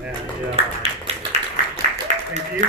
And thank you.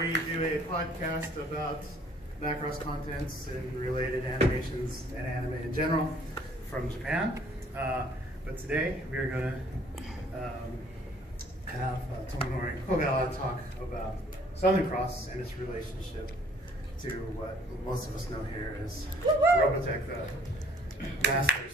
We do a podcast about Macross contents and related animations and anime in general from Japan. But today we are going to have Tomonori Kogawa talk about Southern Cross and its relationship to what most of us know here as Robotech, the Masters.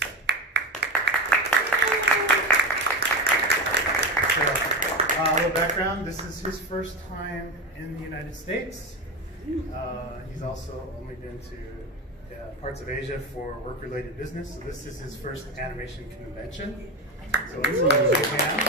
So, a little background, this is his first time in the United States. He's also only been to parts of Asia for work-related business, so this is his first animation convention. So let's give him a big hand.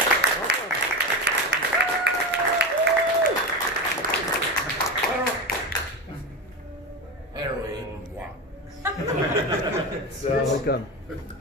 So, welcome.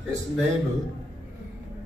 His name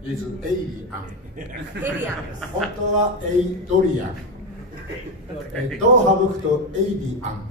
is Alien. Alien. 本当はエイドリアン。省くとエイリアン。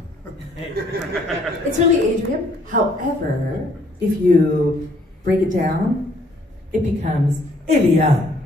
It's really Adrian. However, if you break it down, it becomes Alien.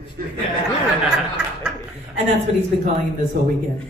And that's what he's been calling him this whole weekend.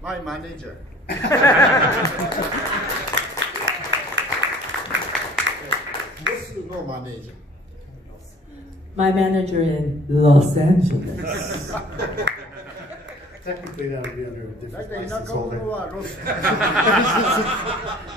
My manager. This is no manager. My manager in Los Angeles. Technically, that would be under a different license holder.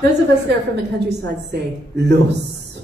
Those of us there from the countryside say Los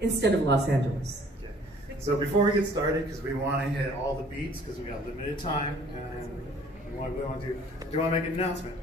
instead of Los Angeles. Okay. So before we get started, because we want to hit all the beats, because we got limited time, and we want to make an announcement.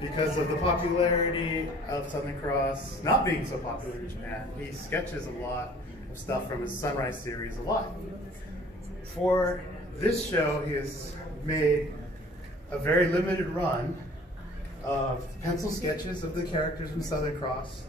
Because of the popularity of Southern Cross not being so popular in Japan, he sketches a lot of stuff from his Sunrise series a lot. For this show, he has made a very limited run of pencil sketches of the characters from Southern Cross.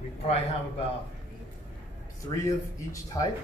We probably have about 3 of each type,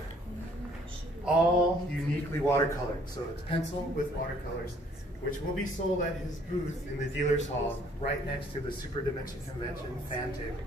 all uniquely watercolored. So it's pencil with watercolors, which will be sold at his booth in the dealer's hall right next to the Super Dimension Convention fan table.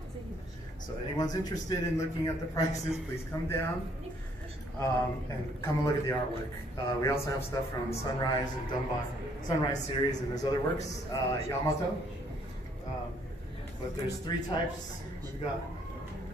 So anyone's interested in looking at the prices, please come down and come and look at the artwork. We also have stuff from Sunrise and Dunbach, Sunrise series, and there's other works, Yamato. But there's 3 types. We've got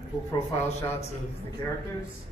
full profile shots of the characters.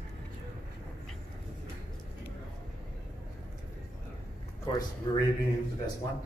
Of course, Marie being the best one.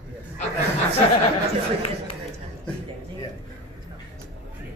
Yeah.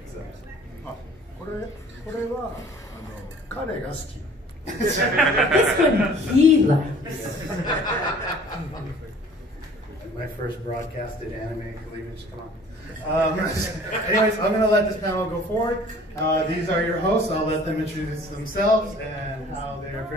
So. これは彼が好き。This one he likes. My first broadcasted anime cleavage, come on. Anyways, I'm going to let this panel go forward. These are your hosts. I'll let them introduce themselves and how they are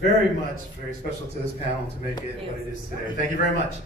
very special to this panel to make it what it is today. Thank you very much.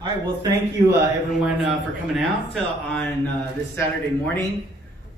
All right, well, thank you, everyone, for coming out on this Saturday morning.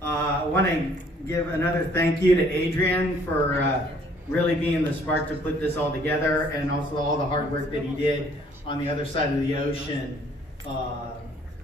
I want to give another thank you to Adrian for really being the spark to put this all together, and also all the hard work that he did on the other side of the ocean,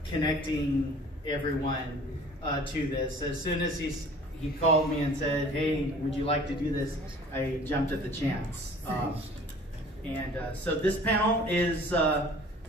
connecting everyone to this. As soon as he called me and said, hey, would you like to do this, I jumped at the chance. So this panel is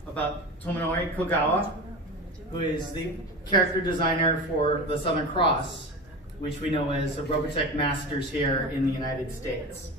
about Tomonori Kogawa, who is the character designer for the Southern Cross, which we know as the Robotech Masters here in the United States.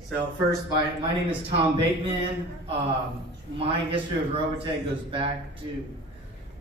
So first, my name is Tom Bateman. My history of Robotech goes back to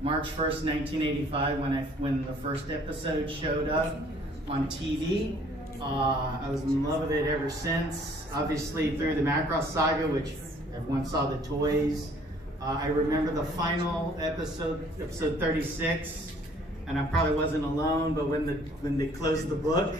March 1st, 1985, when the first episode showed up on TV. I was in love with it ever since. Obviously through the Macross saga, which everyone saw the toys. I remember the final episode 36, and I probably wasn't alone, but when they closed the book,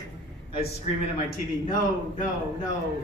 I was screaming at my TV, no, no, no,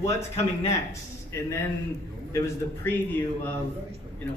what's coming next? And then there was the preview of,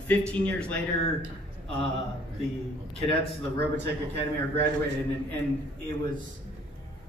15 years later, the cadets of the Robotech Academy are graduating, and it was,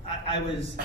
I was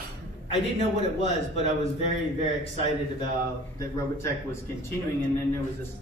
I didn't know what it was, but I was very, very excited about that Robotech was continuing, and then there was this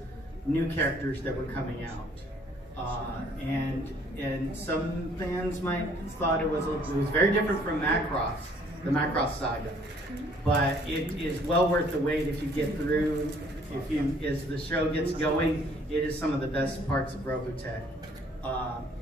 new characters that were coming out. And some fans might thought it was very different from Macross, the Macross saga. But it is well worth the wait if you get through. As the show gets going, it is some of the best parts of Robotech.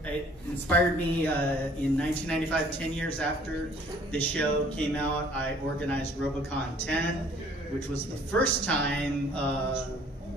It inspired me in 1995, 10 years after the show came out. I organized RoboCon 10, which was the first time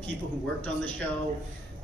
people who worked on the show,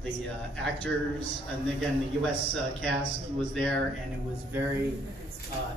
the actors, and again the U.S. cast was there, and it was very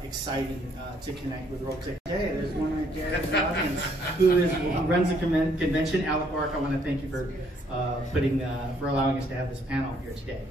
exciting to connect with Robotech. Hey, there's one right there in the audience who runs the convention, Alec Wark. I want to thank you for for allowing us to have this panel here today.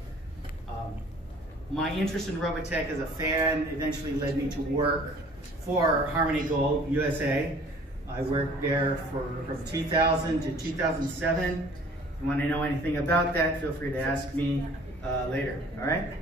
My interest in Robotech as a fan eventually led me to work for Harmony Gold USA. I worked there from 2000 to 2007. If you want to know anything about that, feel free to ask me later, all right?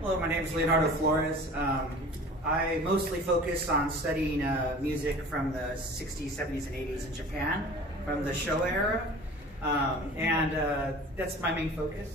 Hello, my name is Leonardo Flores. I mostly focus on studying music from the 60s, 70s, and 80s in Japan, from the Showa era. That's my main focus.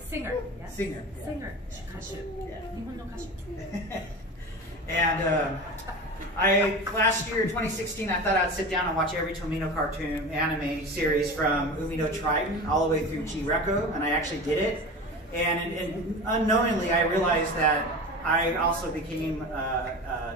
Singer. Yeah. Singer. Yeah. Singer. 歌手。日本の歌手。And last year, 2016, I thought I'd sit down and watch every Tomino cartoon anime series from Umino Triton all the way through G-Reco, and I actually did it. And unknowingly, I realized that I also became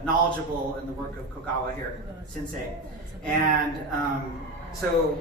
knowledgeable in the work of Kogawa here, Sensei. And so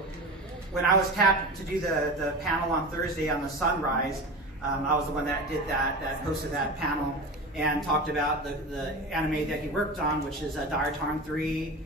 when I was tapped to do the panel on Thursday on the sunrise, I was the one that did that hosted that panel and talked about the anime that he worked on, which is Diretarn 3,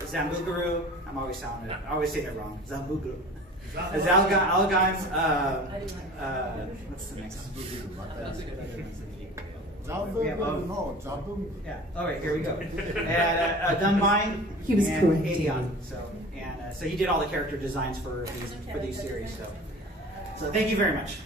Zambuguru. I always say that wrong. Zambuguru. Algai's, what's the next? Yeah. All right, here we go. And Dunbine He was and correct. Adion. So he did all the character designs for these series. So thank you very much.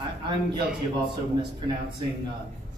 I'm guilty of also mispronouncing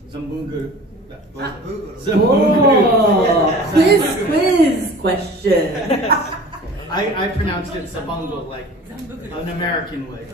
Zambuguru. Oh, quiz question. I pronounced it Zabungo, like an American way.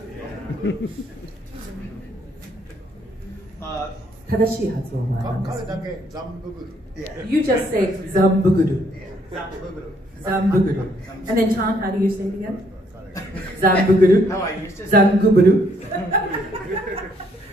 Yeah. 正しい発音は何ですか？彼だけザンブグル。 You just say Zambuguru. Zambuguru. Zambuguru. And then Tom, how do you say it again? Zambuguru. How I used to say Zambuguru.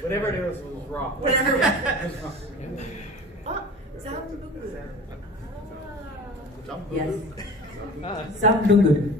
whatever it was wrong. Whatever. Yes. Zambuguru.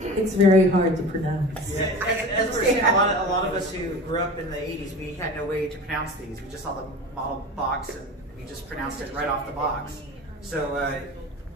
It's very hard to pronounce. Yeah, as we're saying, a lot of us who grew up in the 80s, we had no way to pronounce these. We just saw the model box and we just pronounced it right off the box. So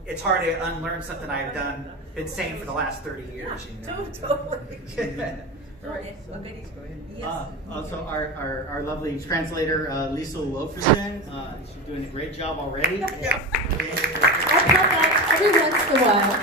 it's hard to unlearn something I've been saying for the last 30 years. You know? Totally. Also, our lovely translator, Lisa Loferson, she's doing a great job already. I come back every once in a while.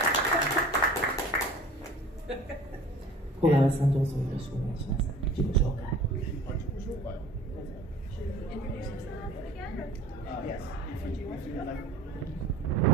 小川さんどうぞよろしくお願いします。自己紹介。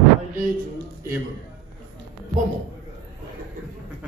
My name is M. Tomo.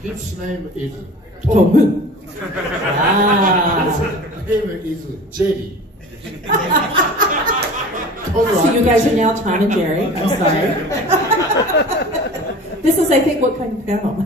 His name is Tom. Ah. His name is Jerry. So you guys are now Tom and Jerry. I'm sorry. This is, I think, what kind of panel?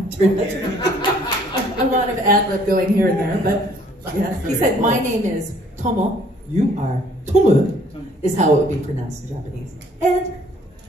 A lot of ad-lib going here and there, but yes. He said, my name is Tomo. You are Tomu, is how it would be pronounced in Japanese. And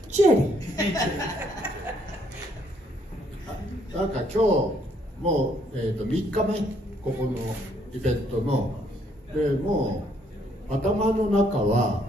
Jerry. なんか今日もう、3日目ここのイベントのでもう頭の中は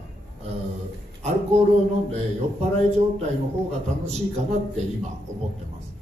アルコールを飲んで酔っ払い状態の方が楽しいかなって今思ってます。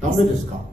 ダメですか？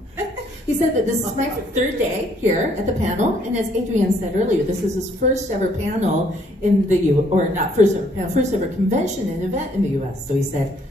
He said that this is my third day here at the panel, and as Adrian said earlier, this is his first ever panel in the U, or not first ever panel, first ever convention and event in the U.S. So he said,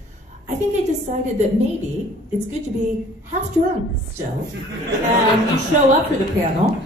I think I decided that maybe it's good to be half drunk still, and you show up for the panel.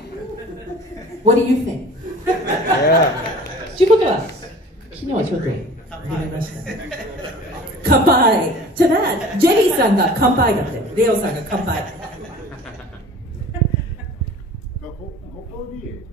What do you think? Yeah. ということは、昨日はちょっと始めました。乾杯 To that, ジェリーさんが乾杯だって、レオさんが乾杯。ここに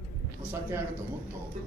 お酒あるともっとこう。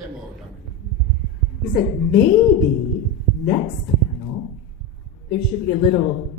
でも。He said, maybe next panel, there should be a little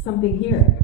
something here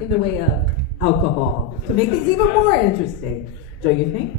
in the way of alcohol to make things even more interesting. Don't you think?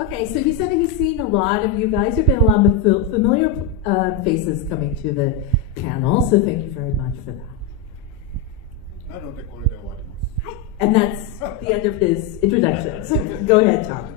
Okay, so he said that he's seen a lot of you guys. There have been a lot of familiar faces coming to the panel, so thank you very much for that. And that's the end of his introduction. So go ahead, Tom.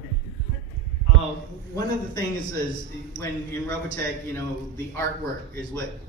One of the things is when in Robotech, you know, the artwork is what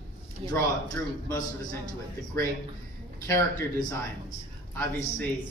drew most of us into it. The great character designs. Obviously,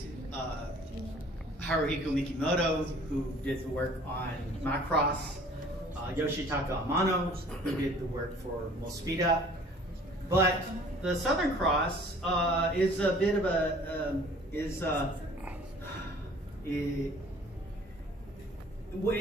Haruhiko Mikimoto, who did the work on Macross, Yoshitaka Amano, who did the work for Mospeed. But the Southern Cross is a bit of a it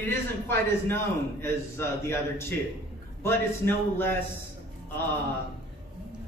isn't quite as known as the other two, but it's no less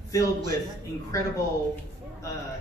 filled with incredible,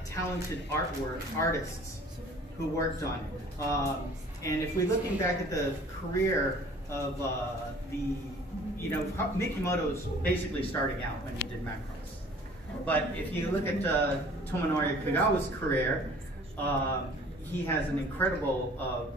talented artists who worked on it. And if we're looking back at the career of Mikimoto's basically starting out when he did Macross. But if you look at Tomonori Kogawa's career, he has an incredible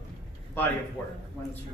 body of work. Once you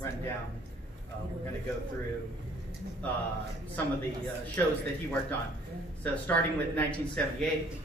run down, we're going to go through some of the shows that he worked on. So starting with 1978.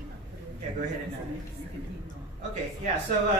Yeah, go ahead and. Okay, yeah. So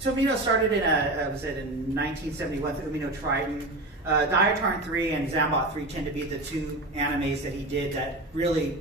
Tomino started in in 1971 with Umino Triton. Diatarn 3 and Zambot 3 tend to be the two animes that he did that really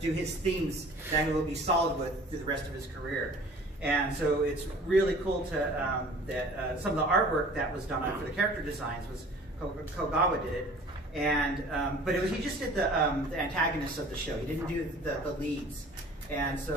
do his themes that he will be solid with through the rest of his career. And so it's really cool to that some of the artwork that was done for the character designs was Kogawa did it, and but he just did the antagonists of the show. He didn't do the leads, and so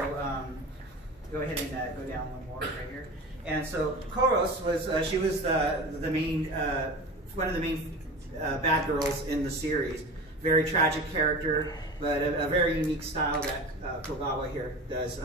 go ahead and go down one more right here. And so Koros was she was the main one of the main bad girls in the series. Very tragic character, but a very unique style that Kogawa here does.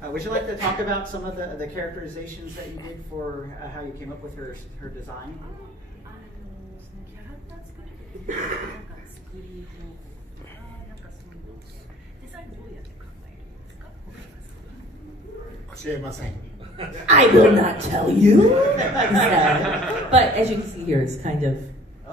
Would you like to talk about some of the characterizations that you did for how you came up with her design? キャラクター作り方なんかそういうデザインどうやって考えるんですか？教えません。 I will not tell you, he said. But as you can see here, it's kind of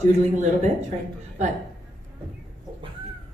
doodling a little bit, right? But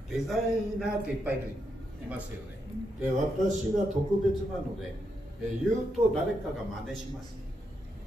デザイナーっていっぱいいますよね。で、私は特別なので、言うと誰かが真似します。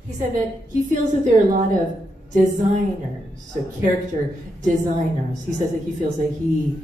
he said that he feels that there are a lot of designers, so character designers. He says that he feels that he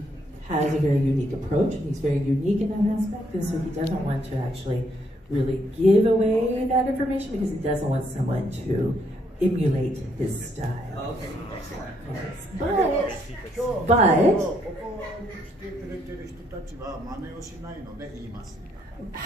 has a very unique approach, and he's very unique in that aspect, and so he doesn't want to actually really give away that information because he doesn't want someone to emulate his style. Okay, excellent. Yes. こ But こに来てくれてる人たちは真似をしないので言います。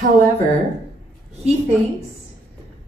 however, he thinks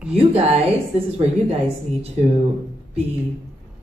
you guys, this is where you guys need to be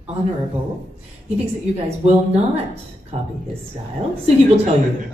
honorable. He thinks that you guys will not copy his style, so he will tell you.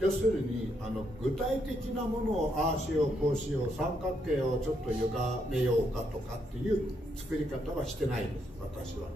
要するに具体的なものをああしようこうしよう三角形をちょっと歪めようかとかっていう作り方はしてないんです私は。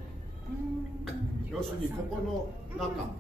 要するにここの中、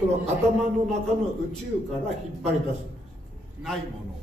この頭の中の宇宙から引っ張り出すないもの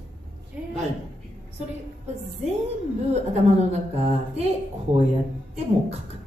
ないもの。それは全部頭の中でこうやってもう描く。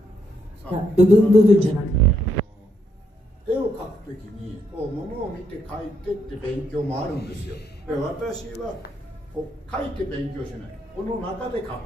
部分じゃなくて。 絵を描くときにこう物を見て描いてって勉強もあるんですよ。で私はこう描いて勉強しない。この中で描く。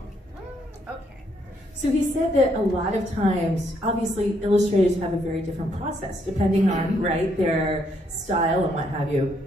Okay. So he said that a lot of times, obviously, illustrators have a very different process depending on right their style and what have you.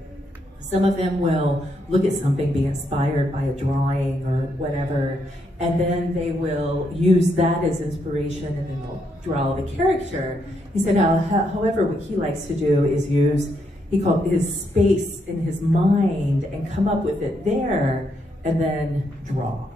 Some of them will look at something, be inspired by a drawing or whatever, and then they will use that as inspiration and then they'll draw the character. He said, however, what he likes to do is use, he called his space in his mind and come up with it there and then draw.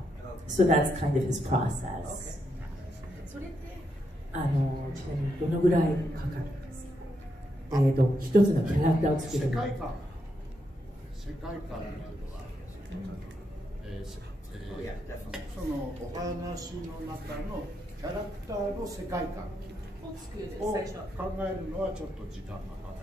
So that's kind of his process. それでちなみにどのぐらいかかるんですか？一つのキャラクターを作るのに。世界観というのは、そのお話の中のキャラクターの世界観を考えるのはちょっと時間がかか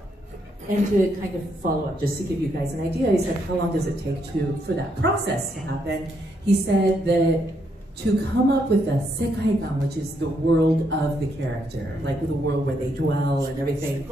る。And to kind of follow up, just to give you guys an idea, he said, how long does it take for that process to happen? He said that to come up with a sekaikan, which is the world of the character, like the world where they dwell and everything.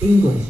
English.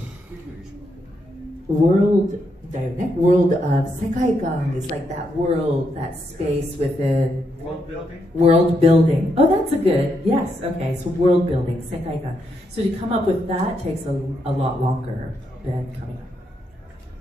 World of sekaikan is like that world, that space within. World building? World building. Oh, that's a good, yes, okay, so world building, sekaikan. So to come up with that takes a lot longer than coming up.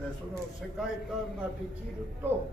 でその世界観ができると、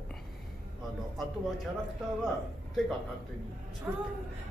あとはキャラクターは手が勝手に作って。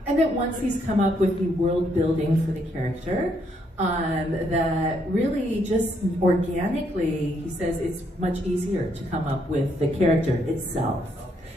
And then once he's come up with the world building for the character, that really just organically, he says it's much easier to come up with the character itself.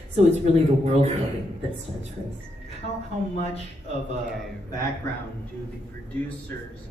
So it's really the world building that starts first. How much of a background do the producers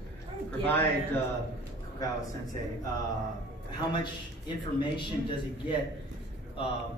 provide Kogawa Sensei? How much information does he get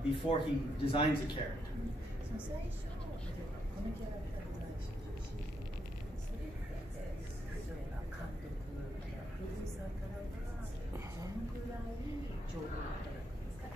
before he designs a character?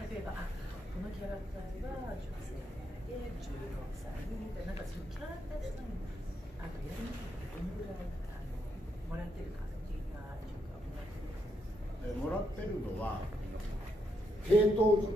例えば、このキャラクターは女性で16歳で、なんかそのキャラクター自体もやりにくいどのぐらいもらってるかっていうか、もらってるのは系統図。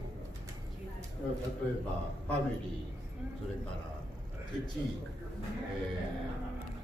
例えばファミリー、それから敵、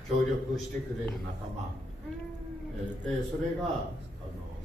協力してくれる仲間、でそれが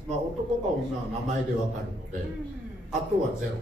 男か女の名前でわかるので、あとはゼロ。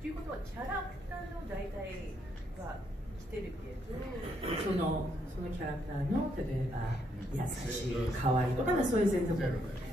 ということはキャラクターの大体は来てるけど、そのキャラクターの例えば優しい、可愛いとかそういう全部。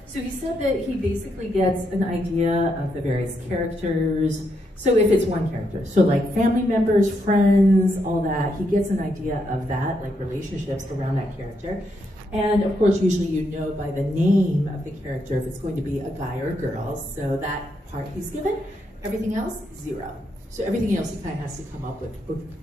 So he said that he basically gets an idea of the various characters. So if it's one character, so like family members, friends, all that, he gets an idea of that, like relationships around that character. And of course, usually you know by the name of the character if it's going to be a guy or a girl. So that part he's given. Everything else, zero. So everything else he kind of has to come up with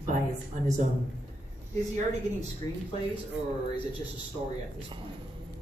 on his own. Is he already getting screenplays, or is it just a story at this point?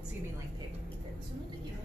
So you mean like pick? その時は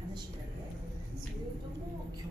話だけ、それとも曲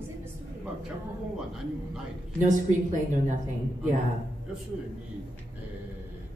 全部ストーリー。まあ脚本は何もないです。No screenplay, no nothing. Yeah. 要するに、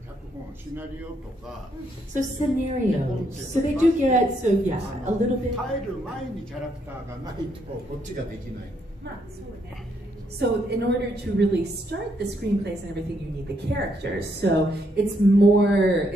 脚本、シナリオとか。So scenarios. So they do get, so yeah, a little bit. 入る前にキャラクターがないとこっちができない。まあそうね。So in order to really start the screenplays and everything, you need the characters. So it's more,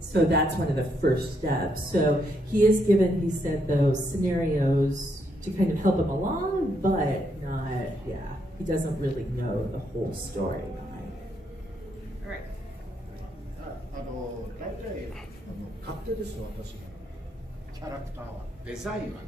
so that's one of the first steps. So he is given, he said, those scenarios to kind of help him along, but not, yeah, he doesn't really know the whole story. All right. 大体勝手です私キャラクターはデザインは。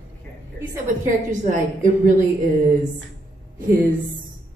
He said with characters like it really is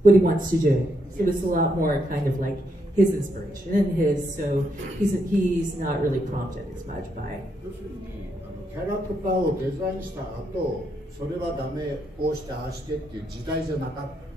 what he wants to do. So it's a lot more kind of like his inspiration and his. So he's not really prompted as much by. 要するにキャラクターをデザインした後、それはダメ、こうしてああしてっていう時代じゃなかった。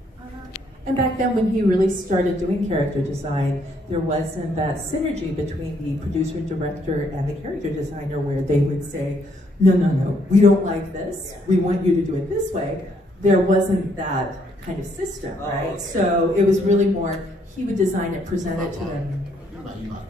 And back then, when he really started doing character design, there wasn't that synergy between the producer, director, and the character designer where they would say, no, we don't like this. We want you to do it this way. There wasn't that kind of system, right? So it was really more, he would design it, present it to them.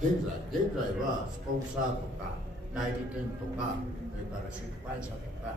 現在はスポンサーとか代理店とかそれから出版社とか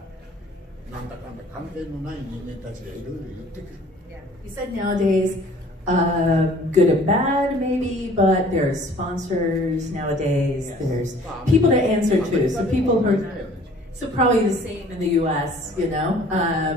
なんだかんだ関係のない人間たちがいろいろ言ってくる。Yeah. He said nowadays, Good and bad, maybe, but there's sponsors nowadays. There's people to answer to. So people who are, so probably the same in the U.S., you know.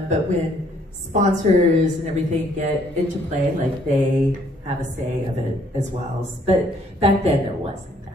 But when sponsors and everything get into play, like they have a say of it as well. But back then there wasn't that.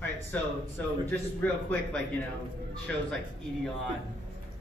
Alright, so just real quick, like, you know, shows like Ideon,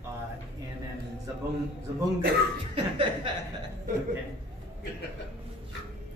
and then Zabunga. Okay.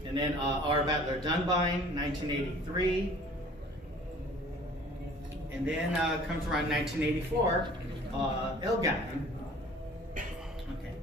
And then our Battler Dunbine, 1983. And then comes around 1984, Elgain. Okay.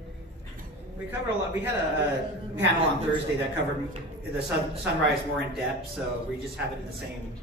We covered a lot. We had a panel on Thursday that covered the sunrise more in depth, so we just have it in the same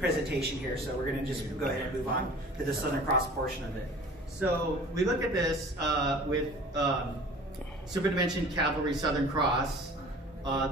presentation here. So we're going to just go ahead and move on to the Southern Cross portion of it. So we look at this with Super Dimension Cavalry Southern Cross.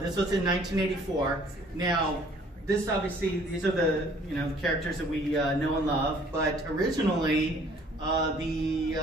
This was in 1984. Now, this obviously, these are the characters that we know and love, but originally the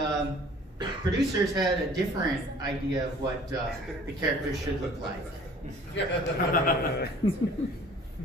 producers had a different idea of what the characters should look like.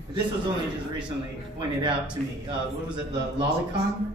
This was only just recently pointed out to me. What was it, the Lolicon?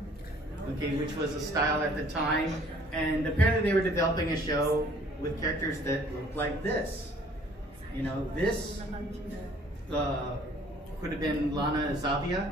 Okay, which was a style at the time, and apparently they were developing a show with characters that looked like this. You know, this could have been Lana Zavia.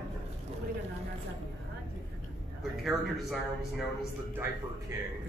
The character designer was known as the Diaper King.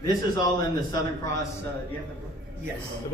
This is all in the Southern Cross. Do you have the book? Yes. The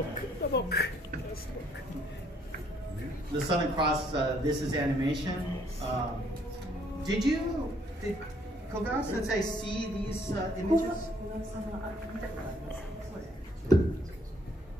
book. The Southern Cross, this is animation. Did Kogawa Sensei see these images?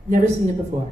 Never seen it before.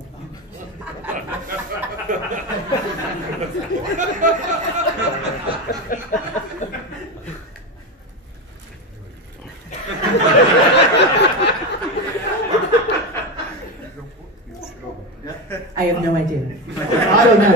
I have no idea. I don't know.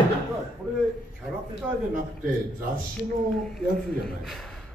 これキャラクターじゃなくて雑誌のやつじゃない。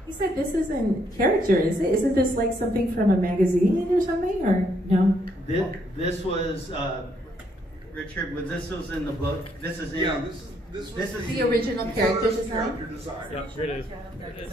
He said this isn't character, is it? Isn't this like something from a magazine or something, or no? This was Richard. This was in the book. This is in. Yeah, this was the original character design. Character design. Yeah, here it is. Here it is.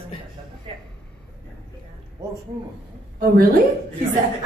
あ、そうなの？ Oh, really? He said.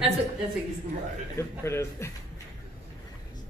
That's what he's. Yep, here it is.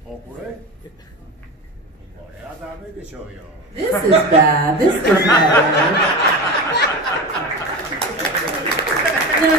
あ、これ？これはダメでしょうよ。 This is bad. This is bad. No.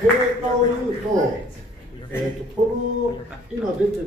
経過を言うと、この今出てる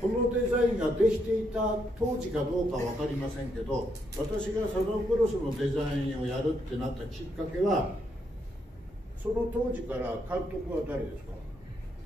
このデザインができていた当時かどうかわかりませんけど、私がサザンクロスのデザインをやるってなったきっかけは、その当時から監督は誰ですか？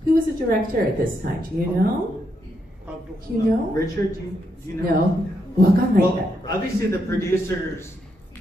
Who was the director at this time? Do you know? Do you know? Richard, do you know? No. わかんないんだ。 Well, obviously the producers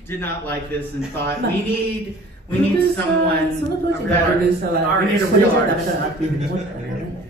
did not like this and thought we need someone その当時の that プロデューサーは we need a それ real じゃダメ artist. だなっていうふうに思ったんだよね。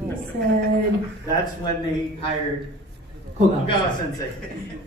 He said, That's when they hired Kogawa Kogawa sensei. Sensei.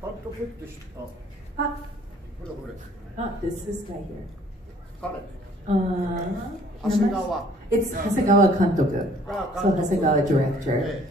監督って知った？あ、これ。this is guy here. 彼。 長谷川。It's 長谷川監督。So 長谷川 director.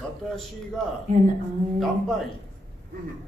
私が And ダンバイン。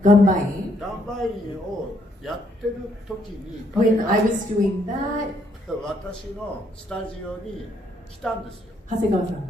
ダンバインをやってる時に When I was doing that, 私のスタジオに来たんですよ。長谷川さんが。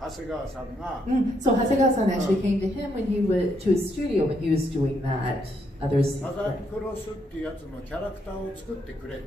長谷川さんが。So 長谷川さん actually came to him when he was to his studio when he was doing that. Others. サザンクロスっていうやつのキャラクターを作ってくれ。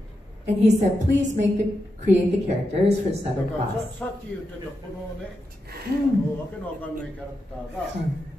And he said, please create the characters for Southern Cross. さっき言ってたこのね、わけのわかんないキャラクターが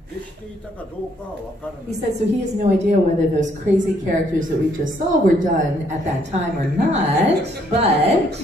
できていたかどうかはわからない。 He said, so he has no idea whether those crazy characters that we just saw were done at that time or not, but...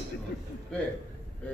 で、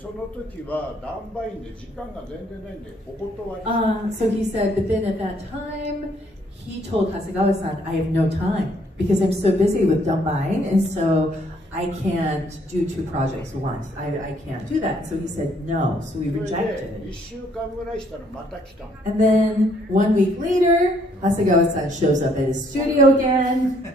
その時はダンバインで時間が全然ないんでお断り。 So he said, but then at that time, he told Hasegawa-san, I have no time because I'm so busy with Dunbine, and so I can't do 2 projects at once. I can't do that. So he said no. So we それで rejected 1 it. 週間ぐらいしたらまた来たの。 And then 1 week later, Hasegawa-san shows up at his studio again.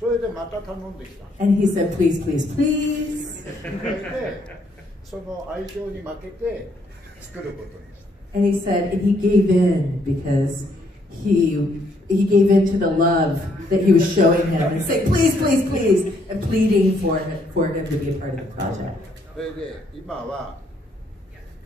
それでまた頼んできたの。 And he said, please, please, please. それでその愛情に負けて作ることにした。 And he said, and he gave in because he gave in to the love that he was showing him and saying, please, please, please, and pleading for him to be a part of the project. それで今は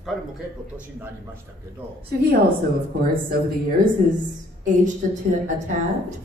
彼も結構年になりましたけど、 So he also, of course, over the years has aged a tad.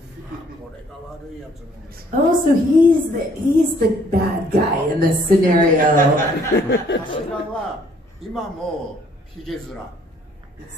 これが悪いやつなんです。 Oh, so he's the bad guy in this scenario. 長谷川は今もひげ面。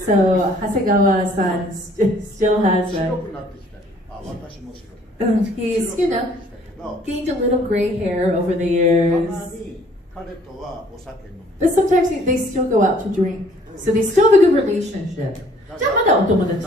So Hasegawa-san still has 白 a, くなってきたり、あ、私も白くなってきた he's, 白くなってきたけど、 gained a little gray hair over the たま years. に彼とはお酒飲む。 But sometimes they still go out to drink. So they still have a good relationship. じゃあまだお友達。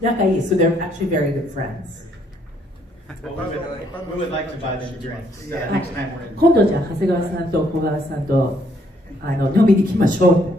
仲いい。So they're actually very good friends. Well, we would like to buy them drinks next time we're in. 今度じゃあ長谷川さんと小川さんと飲みに行きましょ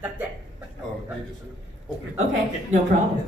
だってあ、いいです。OK。う。Okay, no problem.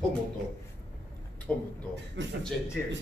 トムとジェリー。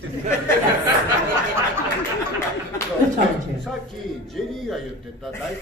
さっきジェリーが言ってた大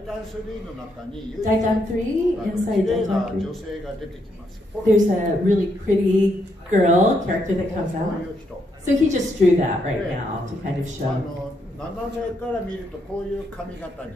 胆3の中に大胆3 inside 綺麗な Daitan 3. 女性が出てきます。 There's a really pretty girl character that comes こ out. ういう人。 So he just drew that right now to kind of show. 斜めから見るとこういう髪型に。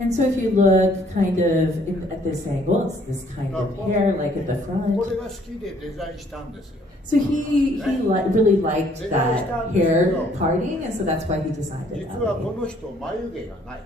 And so if you look kind of at this angle, it's this kind of hair like at the こ front. れが好きでデザインしたんですよ。 So he really liked that hair parting, and so that's why he designed it 実 that はこ way. の人眉毛がない。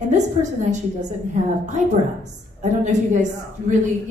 And this person actually doesn't have eyebrows. I don't know if you guys really,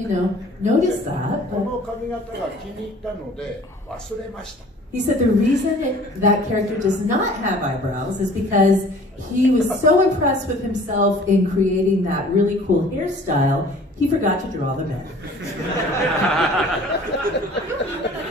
notice that. こ But の髪型が気に入ったので忘れました。 he said the reason that character does not have eyebrows is because he was so impressed with himself in creating that really cool hairstyle, he forgot to draw them in.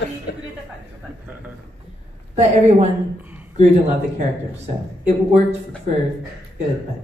聞いてくれたからとか But everyone grew to love the character, so it worked for good. But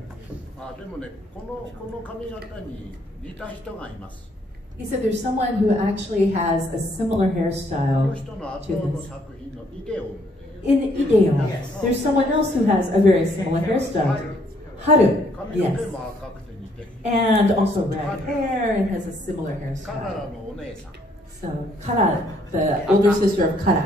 あ、でもね、この髪型に似た人がいます。 he said there's someone who actually has a similar この hairstyle 人の後 to の this. 作品のイデオンっていう。 In Ideon, there's someone else who has a very similar hairstyle. Haru, 髪の yes. 毛も赤くて似てる。 And also red hair and has a similar カナダ hairstyle. のお姉さん。 So Kara, the older sister of Kara.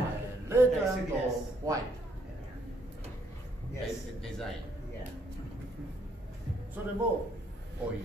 レート&ホワイト。 Yes. デザイン。 Yeah. それもこういう。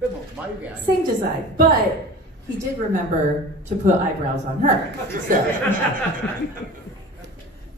でも眉毛あります。 Same design, but he did remember to put eyebrows on her.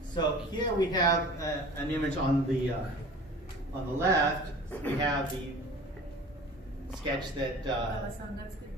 So here we have an image on the left. We have the sketch that さんが作る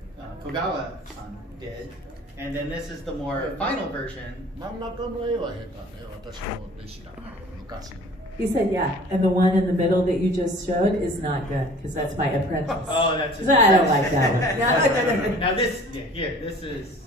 Kogawa-san did, and then this is the more final version. 真ん中の絵は下手ね。私の弟子だから昔。 He said, yeah, and the one in the middle that you just showed is not good because that's my apprentice. Oh, that's his I don't like that one. Now this, here, this is.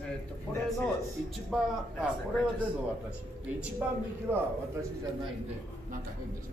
これの一番、あ、これは全部私。で、一番右は私じゃないんで、なんか変でしょ。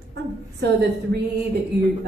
So the 3 that you,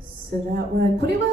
so that one, これは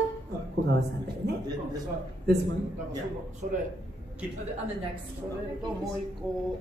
小川さんだよね。 This one. This one? だからそれ、 Keep- On the next それともう一個、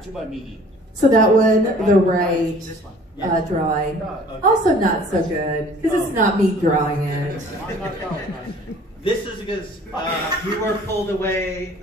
一番右。 So that one, the right This one. Yeah. drawing, also not so good because it's not me drawing it. 真ん中は同じ。 This is because you were pulled away.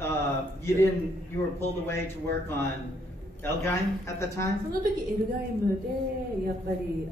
You were pulled away to work on Elgine at the そ time. の時エルガイムでやっぱり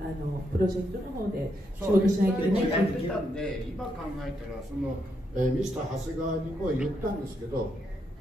プロジェクトの方で仕事しないといけないやってたんで、今考えたらその、ミスター長谷川にも言ったんですけど、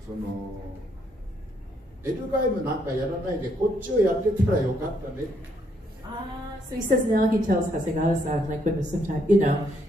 そのエルガイムなんかやらないでこっちをやってたらよかったね。 So he says now he tells Hasegawa-san, like when sometimes,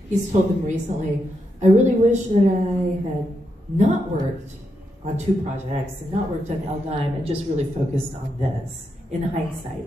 he's told them recently, I really wish that I had not worked on 2 projects and not worked on Elgime and just really focused on this in hindsight.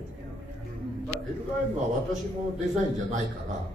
エルガイムは私のデザインじゃないから。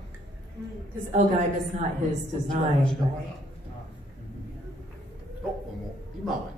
Because Elgime is not his design. と思う。今はね。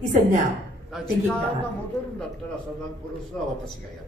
He said now, 時 thinking 間が back. 戻るんだったらサザンクロスは私がやる。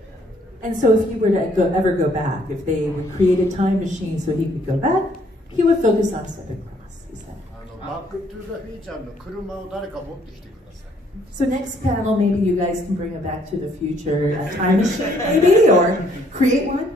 And so if he were to ever go back, if they would create a time machine so he could go back, he would focus on Seven Cross, he said. バックトゥザフィーチャーの車を誰か持ってきてください。 So next panel, maybe you guys can bring a Back to the Future time machine, maybe, or create one,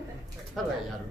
ただやる。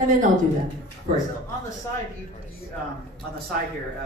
and then I'll do that for you. So on the side, on the side here,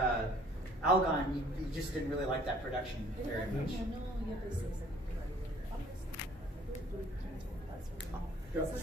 Algon, you just didn't really like that production very much. いや好き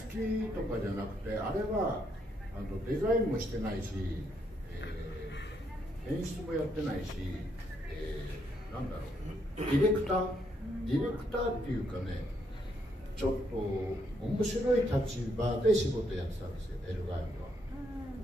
とかじゃなくて、あれはデザインもしてないし、演出もやってないし、なんだろう、ディレクターっていうかね、ちょっと面白い立場で仕事やってたんですよ、エルガイムは。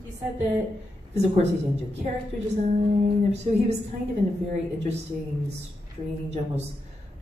He said that, because of course he didn't do character design, so he was kind of in a very interesting, strange, almost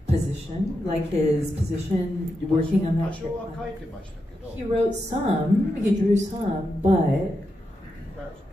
position, like his position working on 多 that. 少は書いてましたけど、 He wrote some, he drew some, but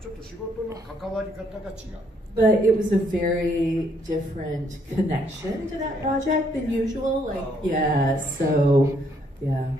ちょっと仕事の関わり方が違う。 But it was a very different connection to that project than usual. Like, yeah, so, yeah.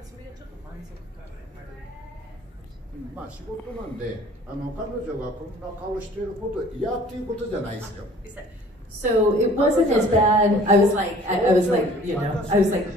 それがちょっと満足感がある。まあ仕事なんで、彼女がこんな顔してること嫌っていうことじゃないですよ。 So it wasn't as bad. I was like, I was like, you know, I was like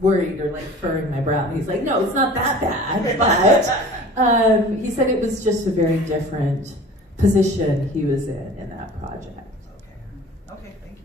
worried or like furrowing my brow. And he's like, no, it's not that bad. But he said it was just a very different position he was in that project. Okay, thank you.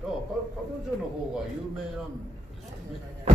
彼女の方が有名なんですよね。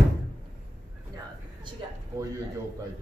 違う。こういう業界で。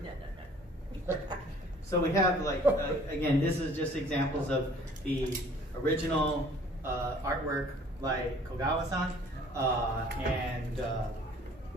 So we have like again, this is just examples of the original artwork by Kogawa-san, and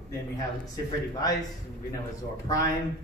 then we have Sifredi Weiss, we know as Zor Prime,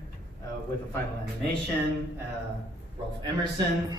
with a final animation, Rolf Emerson.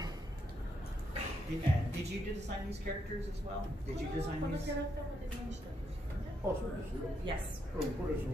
And did you design these characters as well? Did you design この these? キャラクターもデザインしたんですよね。あ、そうですよ。 Yes. これそう。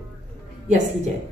Yes, he did.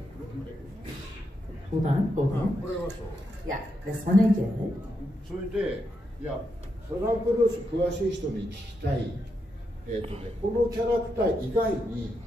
Hold on, hold on. これはそう。 Yeah, this one I did. それで、いや、サザンクロス詳しい人に聞きたい、このキャラクター以外に、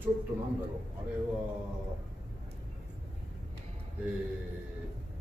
ちょっとなんだろう、あれは、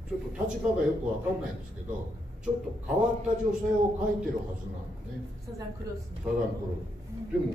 ちょっと立場がよくわかんないんですけど、ちょっと変わった女性を描いてるはずなのね、サザンクロスサザンクロス。でも、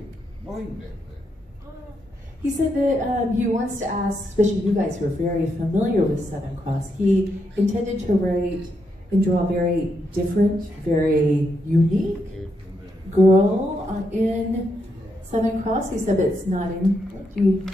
ないんだよね。 He said that he wants to ask, especially you guys who are very familiar with Southern Cross, he intended to write and draw a very different, very unique girl in Southern Cross. He said that it's not in. Do you,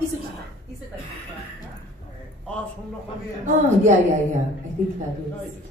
Is it like あ、そんな感じ。 oh, yeah, I think that is.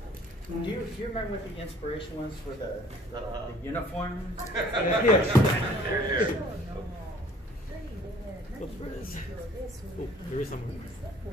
Do you remember what the inspiration was for the uniform? Oh, there is someone.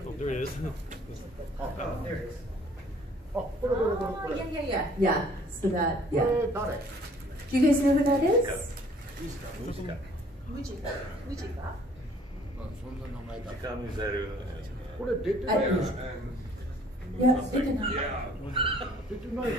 Oh, there it is. Oh, there it is. あ、これこれこれ Oh, これ。 yeah. So that, こ yeah. れ誰？ Do you guys know who that is? 無地かそんな名前だ。 Kamuzeru. これ出てないでしょ。 Yeah, it did not. 出てないよ。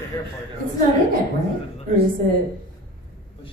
It's not in it, right? Or is it?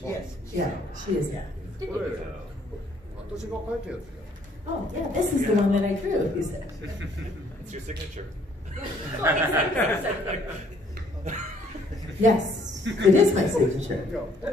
Yes. Yeah, she is. これ私が書いたやつや。 Oh, yeah, this is the one that I drew, he said. It's your signature. Yes, it is my signature. いや、これ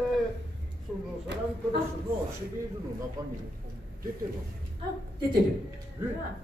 そのサランクロスのシリーズの中に出てる。 Oh, did you? え？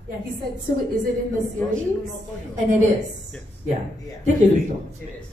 Yeah, he said, so is it in the series? And it is. Yeah. Did you? It is.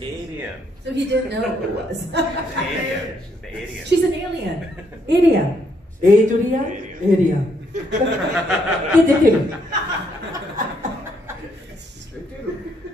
Alien. So he didn't know who it was. Alien. She's the alien. She's an alien. Alien. Adrian. Alien. He did you?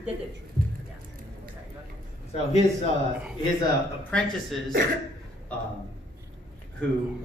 出てる。 So his apprentices, who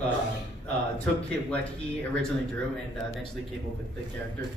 took what he originally drew and eventually came up with the character,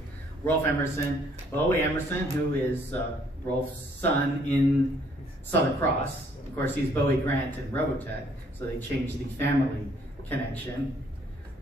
Rolf Emerson, Bowie Emerson, who is Rolf's son in Southern Cross. Of course, he's Bowie Grant in Robotech, so they changed the family connection.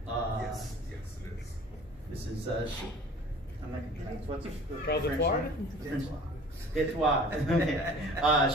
Yes, it is. This is I'm not gonna pronounce what's the Charles French Flores? name?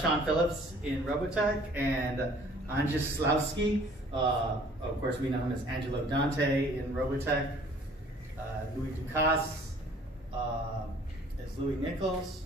Sean Phillips in Robotech, and Andrzej Slawski. Of course, we know him as Angelo Dante in Robotech. Louis Ducasse is Louis Nichols,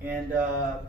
and yeah,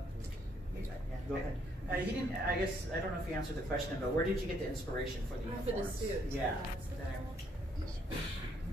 go ahead. He didn't. I guess I don't know if you answered the question, but where did you get the inspiration for the For the uniforms? suit. Yeah.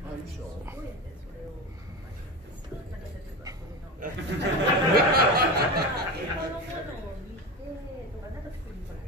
Are you sure?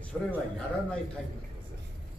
それはやらないタイプ。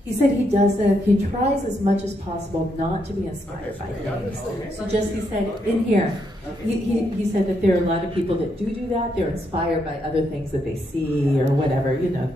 He said he does that. He tries as much as possible not to be inspired by things. So just he said in here, he said that there are a lot of people that do that. They're inspired by other things that they see or whatever, you know.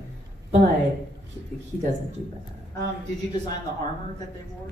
But he doesn't do that. Did you design the armor that they wore?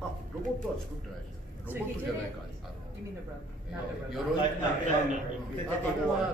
あ、ロボットは作ってないですよ。ロボットじゃないか。You mean the rope? 鎧。あれは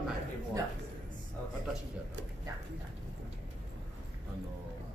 ない。私じゃない。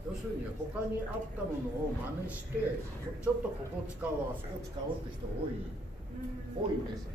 要するに他にあったものを真似して、ちょっとここ使おう、あそこ使おうって人多いんです。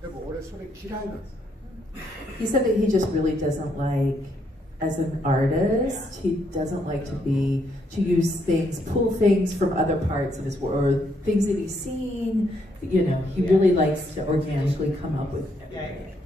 でも俺それ嫌いなんです。He said that he just really doesn't like, as an artist, he doesn't like to use things, pull things from other parts of his work, or things that he's seen. You know, he really likes to organically come up with everything.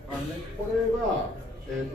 これが、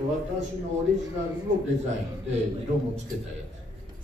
私のオリジナルのデザインで色もつけたやつ。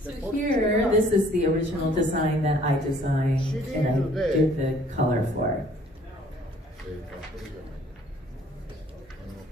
So here, this is the original design that I designed and I did the color for.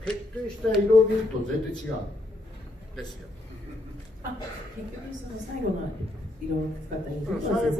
決定した色を見ると全然違うんですよ。最後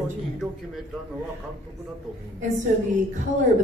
に色決めたのは監督だと思うんです。 And so the color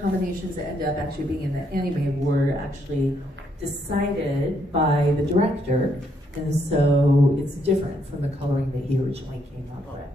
combinations that ended up actually being in the anime were actually decided by the director, and so it's different from the coloring that he originally came up with.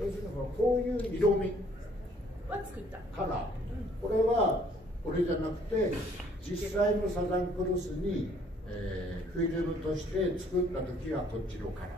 要するにこういう色味、カラー、これはこれじゃなくて実際のサザンクロスに、フィルムとして作った時はこっちのカラー。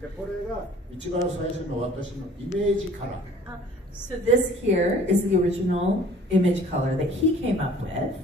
でこれが一番最初の私のイメージカラー。 So this here is the original image color that he came up with.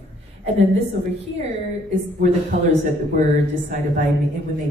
And then this over here were the colors that were decided by me when they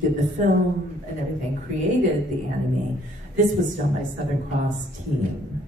did the film and everything, created the anime. This was done by Southern Cross team.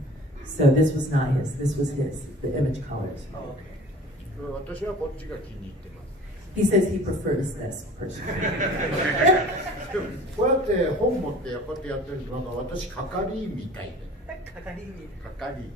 So this was not his, this was his, the image colors.私はこっちが気に入ってます。 He says he prefers this personally. こうやって本持ってこうやってやってるとなんか私係員みたいで。係員。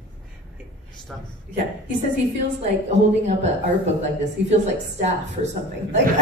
Staff. Yeah, he says he feels like holding up an art book like this. He feels like staff or something. Like And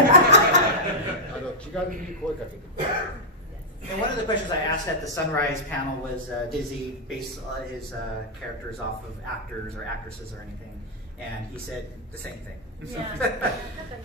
one of the questions I asked at the Sunrise panel was, does he base his characters off of actors or actresses or anything? And he said the same thing. Yeah.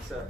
So.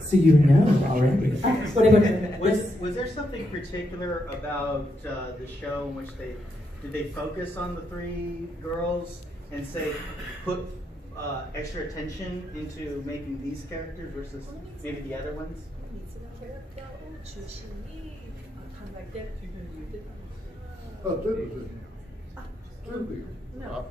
So you know already. Was there something particular about the show in which did they focus on the three girls and say put extra attention into making these characters versus maybe the other ones?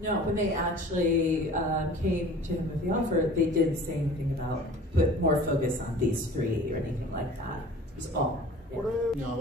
No, when they actually came to him with the offer, they didn't say anything about put more focus on these three or anything like that. It was all. Yeah.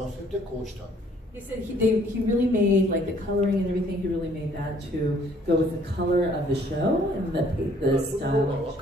He said he really made, like the coloring and everything, he really made that to go with the color of the show and the style.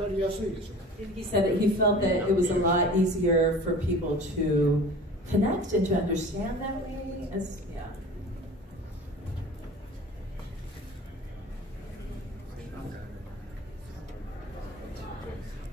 He said that he felt that it was a lot easier for people to connect and to understand that way. Yeah.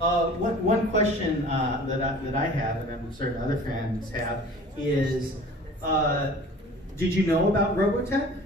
One question that I have, and I'm certain other fans have, is did you know about Robotech?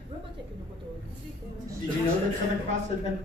Did you know that Southern Cross had been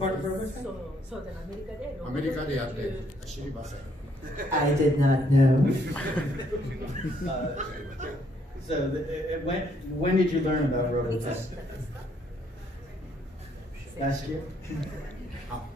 Part of Robo? そうだね、アメリカでアメリカでやって知りません。 I did not know. When did you learn about Robotech? Last year? あ、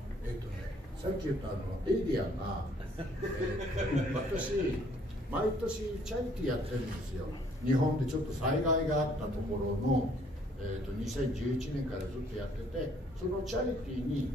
さっき言ったエイリアンが、私毎年チャリティーやってるんですよ。日本でちょっと災害があったところの、2011年からずっとやってて、そのチャリティーに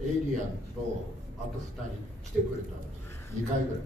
エイリアンとあと2人来てくれたんです。2回ぐら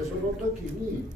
い。でその時に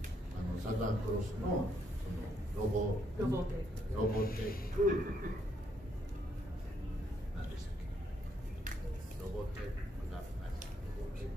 サザンクロスのロボテック何でしたっけ、ロボテックだったりロボテック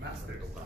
マスターとか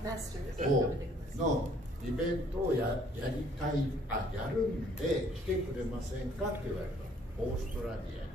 のイベントをやりたい、やるんで来てくれませんかって言われた。オーストラリアに。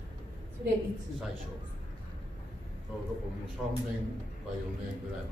それいつ？最初。もう3年か4年ぐらい前。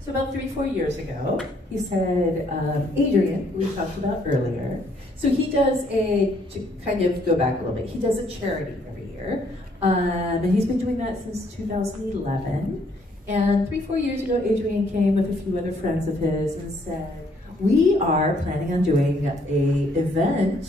So about 3-4 years ago, he said, Adrian, who we talked about earlier, so he does to kind of go back a little bit, he does a charity every year, and he's been doing that since 2011, and 3-4 years ago, Adrian came with a few other friends of his and said, we are planning on doing a event,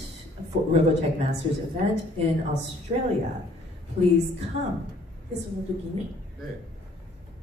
for Robotech Masters event in Australia. Please come. で、その時に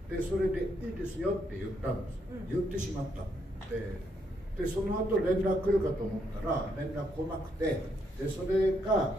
でそれでいいですよって言ったんです、言ってしまった。でその後連絡来るかと思ったら連絡来なくて、でそれが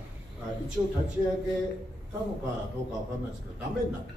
一応立ち上げたのかどうかわかんないですけどダメになって、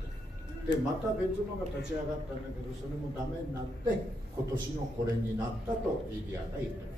でまた別のが立ち上がったんだけどそれもダメになって今年のこれになったとエリアが言ってました。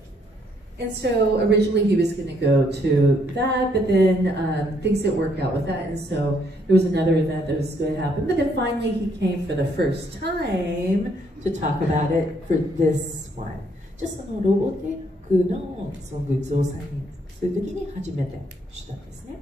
And so originally he was going to go to that, but then things didn't work out with that, and so there was another event that was going to happen. But then finally he came for the first time to talk about it for this one. Just ロボテックのそのグッズを再現するときに初めてしたんですね。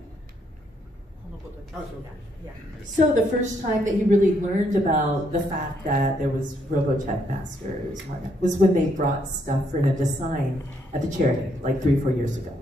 So the first time that he really learned about the fact that there was Robotech Masters was when they brought stuff for him to sign at the charity, like 3-4 years ago.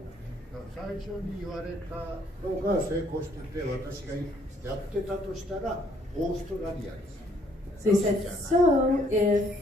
最初に言われたのが成功してて、私がやってたとしたらオーストラリアです。So he said, so if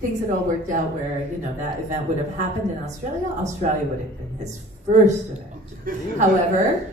things had all worked out where, you know, that event would have happened in Australia, Australia would have been his first event. However,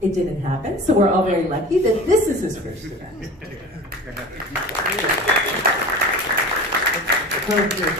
it didn't happen, so we're all very lucky that this is his first event. Clarification.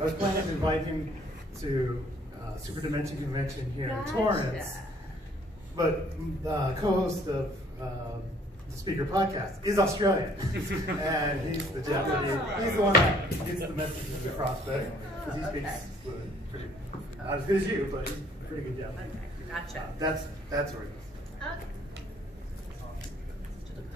I was planning to invite him to Super Dimension Convention here in Torrance, but the co-host of the Speaker Podcast is Australian, and he's the Japanese. He's the one that gets the messages across better because he speaks pretty, not as good as you, but he's pretty good Japanese. Gotcha. That's where it is.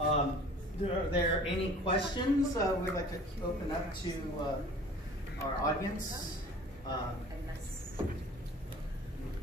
Are there any questions we'd like to open up to our audience?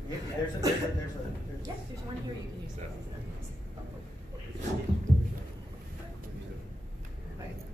There's one here you can use.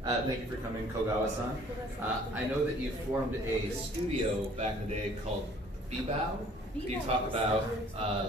Thank you for coming, Kogawa-san. I know that you formed a studio back in the day called Bebao. Can you talk about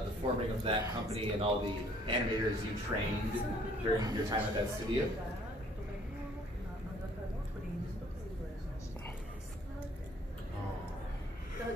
the forming of that company and all the animators you trained during your time at that studio?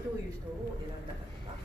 どういう人を選んだかとか。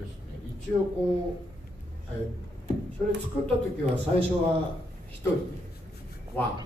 ですね、一応こう、それ作った時は最初は一人、ワン。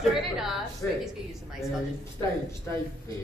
Started off, so he's going to use the mic. 行きたいって言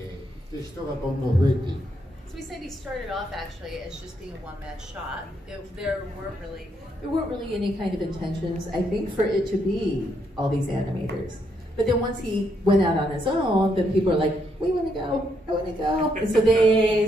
って人がどんどん増えていく。So we said he started off actually as just being a one-man shot. There weren't really any kind of intentions, I think, for it to be all these animators. But then once he went out on his own, then people were like, "We want to go, I want to go," and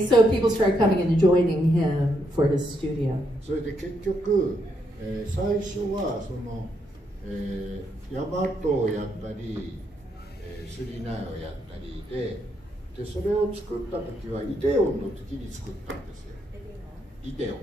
so people started coming and joining him for his studio. それで結局、最初はその、ヤマトをやったり、スリナイをやったりで、それを作った時はイデオンの時に作ったんですよ。イデオン。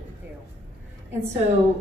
And so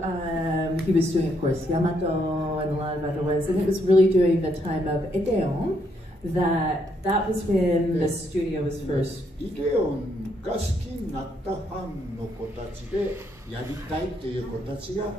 he was doing, of course, Yamato and a lot of other ones, and it was really during the time of Edeon that was when the studio was first. イデオンが好きになったファンの子たちでやりたいっていう子たちが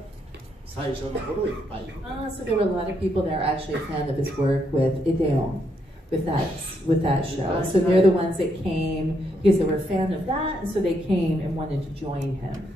最初の頃いっぱいいる。So there were a lot of people that are actually a fan of his work with Ideon, with that show. So they're the ones that came because they were a fan of that, and so they came and wanted to join him.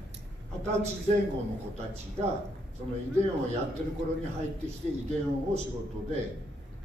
20歳前後の子たちがそのイデオンをやってる頃に入ってきてイデオンを仕事で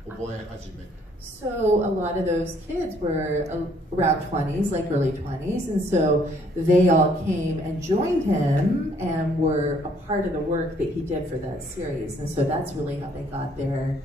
覚え始める。So a lot of those kids were around 20s, like early 20s, and so they all came and joined him and were a part of the work that he did for that series. And so that's really how they got their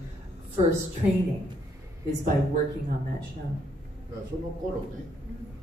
first training, is by working on that show. だからその頃ね、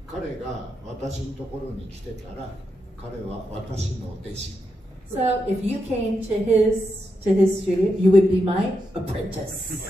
彼が私のところに来てたら、彼は私の弟子。So if you came to his studio, you would be my apprentice.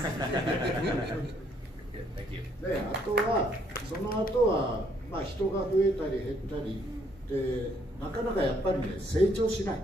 Thank you. で、あとはその後はまあ人が増えたり減ったりで、なかなかやっぱりね成長しない。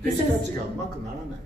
弟子たちがうまくならない。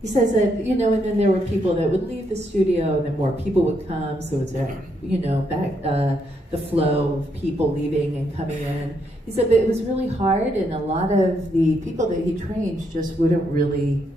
He says that, you know, and then there were people that would leave the studio, and then more people would come, so it's a, you know, back the flow of people leaving and coming in. He said that it was really hard, and a lot of the people that he trained just wouldn't really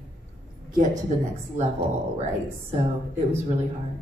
get to the next level, right? So it was really hard.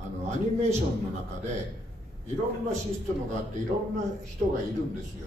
アニメーションの中でいろんなシステムがあっていろんな人がいるんですよ。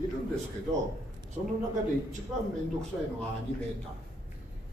いるんですけど、その中で一番面倒くさいのがアニメーター。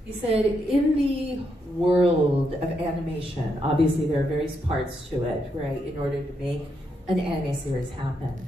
He said, in the world of animation, obviously there are various parts to it, right, in order to make an anime series happen.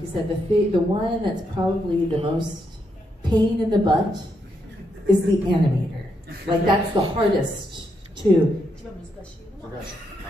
He said the one that's probably the most pain in the butt is the animator. Like, that's the hardest to,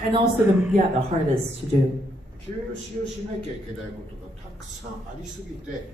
and also the hardest to do. 吸収しなきゃいけないことがたくさんありすぎて、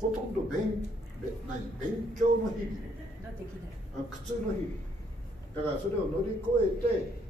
ほとんど勉強の日々、苦痛の日々。だからそれを乗り越えて、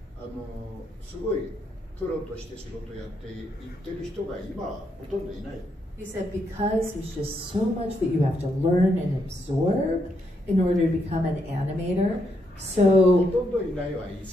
すごいプロとして仕事をやっていってる人が今はほとんどいない。He said because there's just so much that you have to learn and absorb in order to become an animator. So, ほとんどいないは言い過ぎ。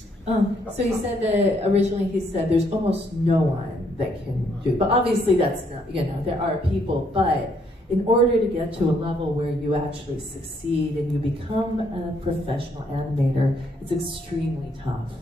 so he said that originally he said there's almost no one that can do, but obviously that's not, you know, there are people, but in order to get to a level where you actually succeed and you become a professional animator, it's extremely tough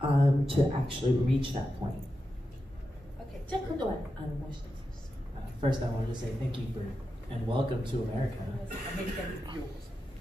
to actually reach that point. Okay, First, I wanted to say thank you for and welcome to America.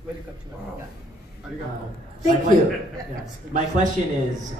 Welcome to America. Thank you. Yes. My question is,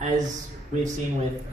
as we've seen with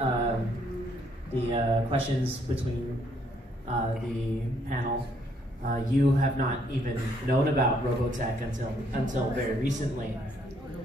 the questions between the panel, you have not even known about Robotech until very recently.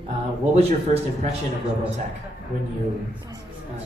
What was your first impression of Robotech when you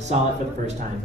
saw it for the first time?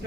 What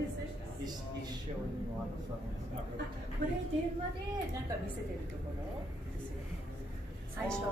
is it? He's showing you on the phone. It's not really これ電話でなんか見せてるところですよね。最初。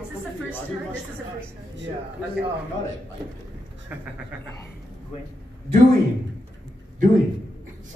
This is the first time. This is the first time. Yeah. Gwen. Doing. Doing. He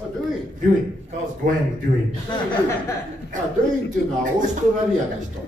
calls Gwen doing. Doing っていうのはオーストラリアの人。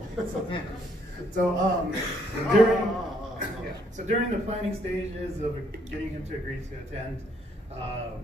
So during the planning stages of getting him to agree to attend,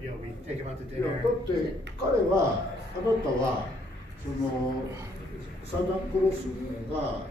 you know, we take him out to いや dinner. だって彼はあなたはそのサザンクロスが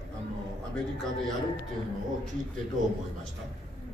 アメリカでやるっていうのを聞いてどう思いました？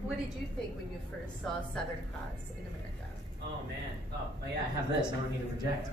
What did you think when you first saw Southern Cross in America? Oh man! Oh yeah, I have this. I don't need to project.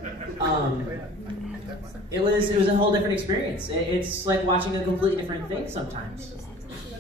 It was a whole different experience. It's like watching a completely different thing sometimes.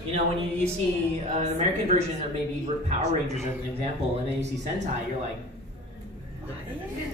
You know, when you see an American version of maybe Power Rangers as an example, and then you see Sentai, you're like,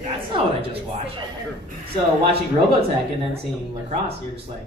that's not what I just watched. So watching Robotech and then seeing Lacrosse, you're just like,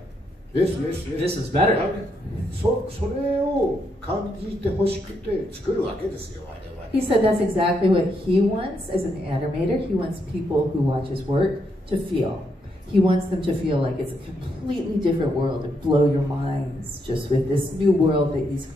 this is better. それを感じてほしくて作るわけですよ。He said that's exactly what he wants as an animator. He wants people who watch his work to feel. He wants them to feel like it's a completely different world and blow your minds just with this new world that he's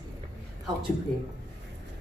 helped to create.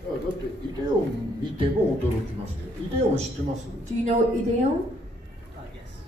だってイデオン見ても驚きますよ。イデオン知ってます？ Do you know Ideon?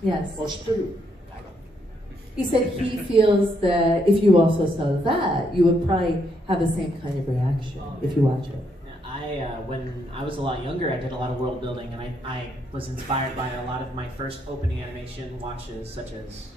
Yes. あ、知ってる。 He said he feels that if you also saw that, you would probably have the same kind of reaction if you watch it. When I was a lot younger, I did a lot of world building, and I was inspired by a lot of my first opening animation watches, such as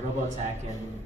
Robotech and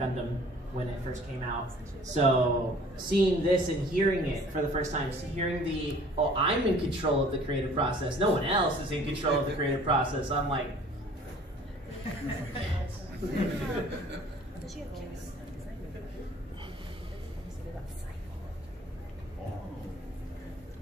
Gundam when it first came out. So seeing this and hearing it for the first time, hearing the, oh, I'm in control of the creative process. No one else is in control of the creative process. I'm like,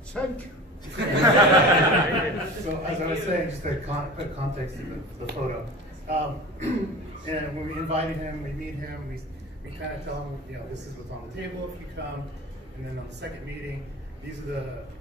Thank you. So as I was saying, just to put context in the photo, and when we invited him, we meet him, we kind of tell him, you know, this is what's on the table if you come, and then on the second meeting,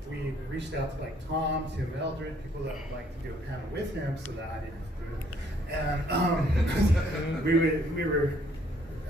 we reached out to like Tom, Tim Eldred, people that would like to do a panel with him so that I didn't have to do it. And we were,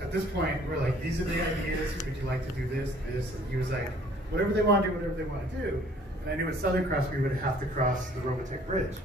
at this point, we're like, these are the ideas, would you like to do this, this? And he was like, whatever they want to do, whatever they want to do. And I knew at Southern Cross we would have to cross the Robotech Bridge.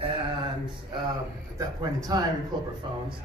And at that point in time, we pulled up our phones,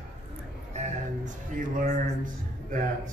and he learned that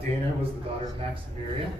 Dana was the daughter of Max and Miria.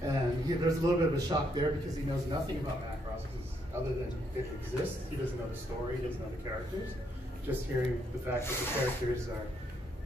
And there's a little bit of a shock there because he knows nothing about Macross, other than it exists. He doesn't know the story, he doesn't know the characters. Just hearing the fact that the characters are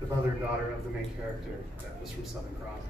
the mother and daughter of the main character that was from Southern Cross.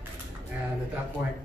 And at that point,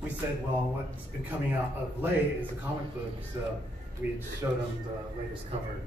we said, well, what's been coming out of late is a comic book, so we showed him the latest cover,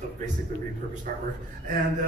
the basically repurposed artwork. And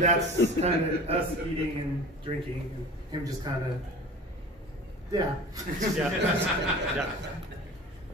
that's kind of us eating and drinking, and him just kind of, yeah.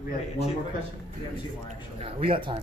We have one more question? We have two more, actually. Yeah, we got time.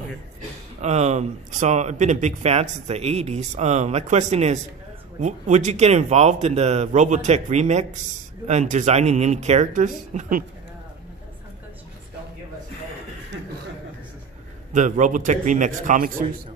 Okay. So I've been a big fan since the 80s. My question is, would you get involved in the Robotech remix and designing any characters? The Robotech remix comic series?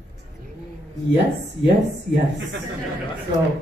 Yes, yes, yes. So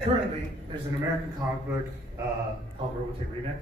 currently, there's an American comic book called Robotech Remix.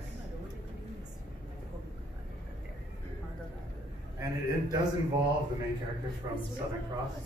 And it does involve the main characters from Southern Cross.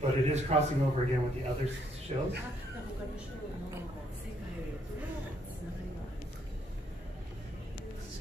But it is crossing over again with the other shows.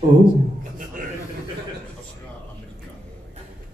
Oh.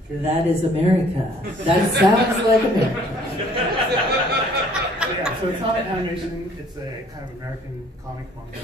That is America. That sounds like America. Yeah, so it's not an animation, it's a kind of American comic manga.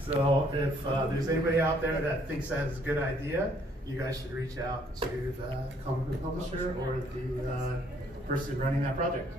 So if there's anybody out there that thinks that is a good idea, you guys should reach out to the comic book publisher or the person running that project.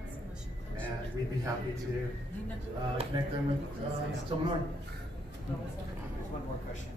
And we'd be happy to connect them with Tomonori. There's one more question.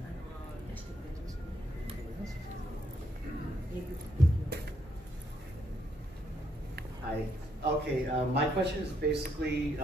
Hi. Okay, my question is basically,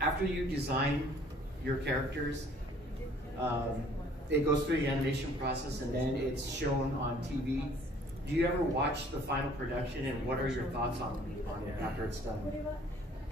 after you design your characters, it goes through the animation process and then it's shown on TV. Do you ever watch the final production, and what are your thoughts on it after it's done?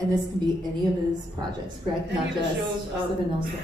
And this can be any of his projects, correct? Not just Southern Nelson.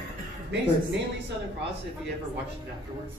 Mainly Southern Cross, if you ever watched it afterwards.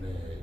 ね、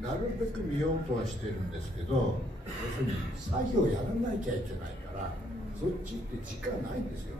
なるべく見ようとはしてるんですけど、要するに作業やらなきゃいけないから、そっちって時間ないんですよ。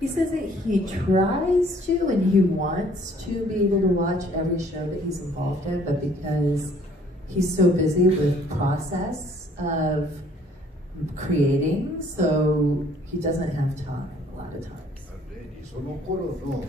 He says that he tries to and he wants to be able to watch every show that he's involved in, but because he's so busy with process of creating, so he doesn't have time a lot of times. その頃の、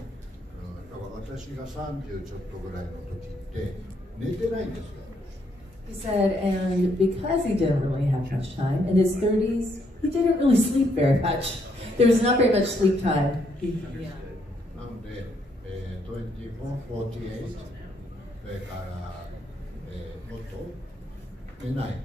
私が30ちょっとぐらいの時って寝てないんですよ。He said, and because he didn't really have much time, in his 30s, he didn't really sleep very much. There was not very much sleep time. なので、24, 48、それから、もっと寝ない。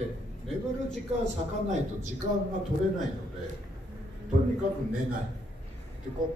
で眠る時間割かないと時間が取れないので、とにかく寝ないってこ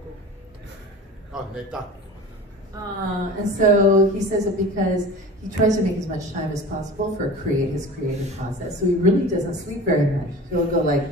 と。あ、寝た。And so he says it because he tries to make as much time as possible for his creative process. So he really doesn't sleep very much. He'll go like,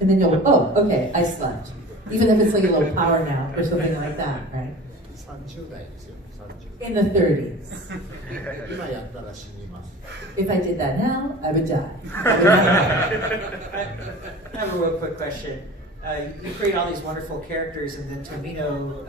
and then you'll go, oh, okay, I slept. Even if it's like a little power nap or something like that, right? 30代ですよ、30 In the 30s. 今やったら死にます。 If I did that now, I would die. I have a real quick question. You create all these wonderful characters, and then Tomino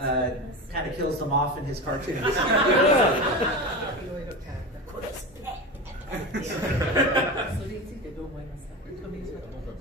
kind of kills them off in his cartoons. いろいろキャラクターそれについてどう思いますか？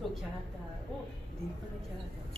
そうキャラクターを立派なキャラクター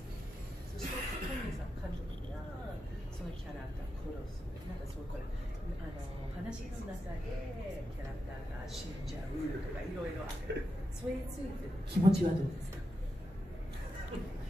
そしてトミーさん監督がそのキャラクターを殺すなんかそうこれ話の中でキャラクターが死んじゃうとかいろいろあるそれについて気持ちはどうですか？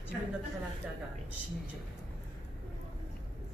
自分のキャラクターが死んじゃ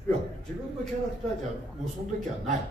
ういや、自分のキャラクターじゃもうその時はない。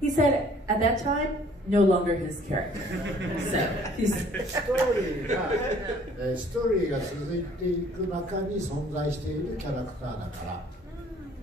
He said at that time, no longer his character. So he's ストーリーが続いていく中に存在しているキャラクターだから、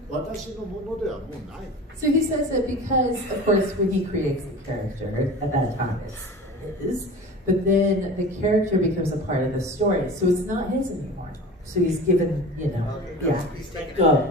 私のものではもうない。So he says that because, of course, when he creates the character, at that time it's his, but then the character becomes a part of the story, so it's not his anymore. So he's given, yeah, go.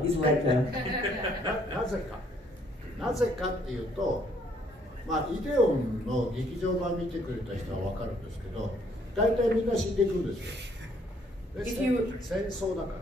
He's let go. なぜかっていうと、まあ、イデオンの劇場版見てくれた人は分かるんですけど、大体みんな死んでいくんですよ。戦争だから。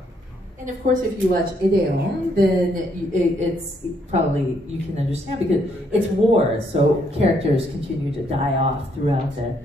And of course, if you watch Ideon, then it's probably, you can understand because it's war, so characters continue to die off throughout the...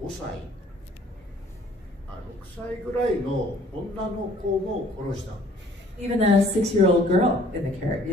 5歳、6歳ぐらいの女の子も殺した。Even a 6-year-old girl in the character,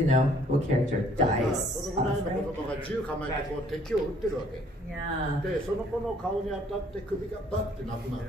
character dies. そのぐらいの子供が銃構えてこう敵を撃ってるわけ。Yeah. で、その子の顔に当たって首がバッてなくなる。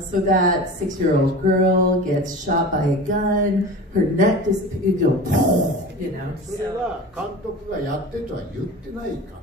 So that 6-year-old girl gets shot by a gun, her neck disappears, それは監督がやってとは言ってないか。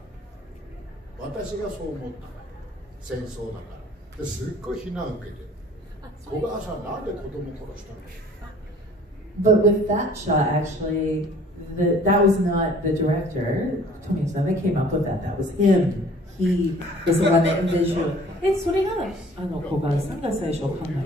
私がそう思った。戦争だから。ですっごい非難を受けてる。小川さん、なんで子供殺したの？ But with that shot, actually, that was not the director, Tomi-san, that came up with that. That was him. He was the one that envisioned. それが小川さんが最初考えた。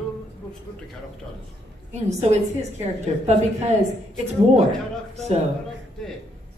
So it's his character, but because it's war, so.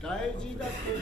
大事だけど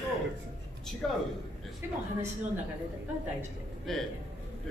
違うです。でも話の流れが大事で、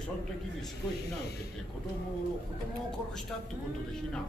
その時にすごい非難を受けて子供を殺したってことで非難。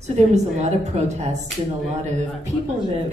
So there was a lot of protests and a lot of people that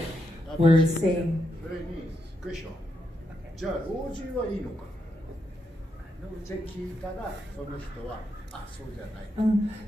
were saying. それにクエスチョン。じゃあ老人はいいのか。って聞いたらその人はそうじゃない。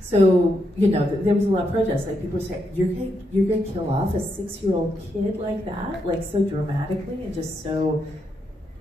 So there was a lot of protests. Like people were saying, you're gonna kill off a 6-year-old kid like that, like so dramatically and just so,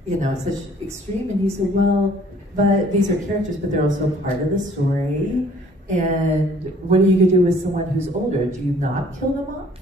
such extreme. And he said, well, but these are characters, but they're also part of the story. And what are you going to do with someone who's older? Do you not kill them off?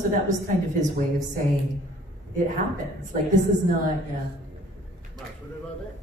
So that was kind of his way of saying it happens. Like this is not, yeah. まあそれはね、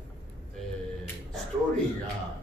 ストーリーが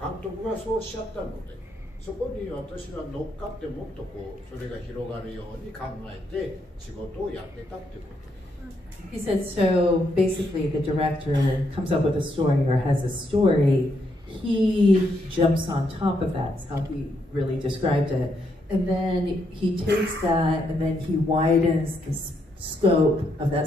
監督がそうおっしゃったので、そこに私は乗っかってもっとそれが広がるように考えて仕事をやってたってこと。He said, so basically the director comes up with a story or has a story. He jumps on top of that, is how he really described it. And then he takes that and then he widens the scope of that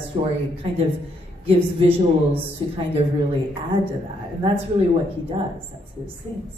story and kind of gives visuals to kind of really add to that. And that's really what he does. That's his thing.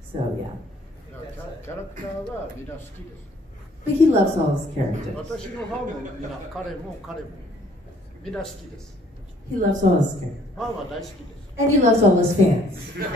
So, yeah. But he loves all his characters. He loves all his characters. And he loves all his fans. We're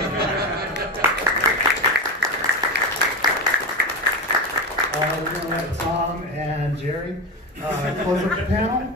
going to let Tom and Jerry close up the panel.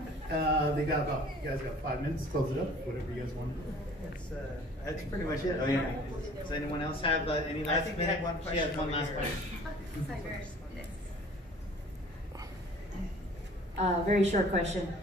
You guys got 5 minutes to close it up, whatever you guys want to do. That's pretty much it. Oh, yeah. Does anyone else have any last? I think we had one question. She had one last question. Very short question.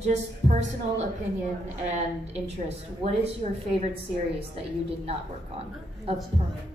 just personal opinion and interest, what is your favorite series that you did not work on of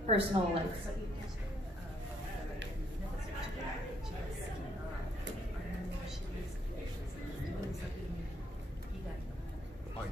personal life?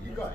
意外。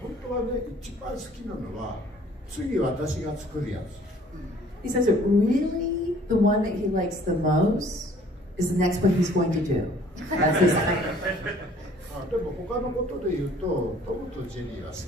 本当はね、一番好きなのは次私が作るやつ。He says that really the one that he likes the most is the next one he's going to do. That's his favorite. でも他のことで言うとトムとジェリーが好き。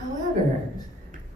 However,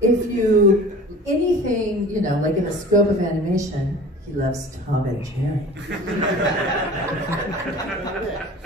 if you anything, you know, like in the scope of animation, he loves Tom and Jerry.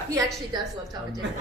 He actually does love Tom and Jerry.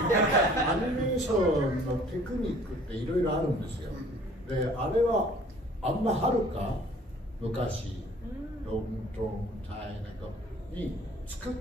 アニメーションのテクニックっていろいろあるんですよ。で、あれはあんなはるか昔ロントンタイなんかに作っ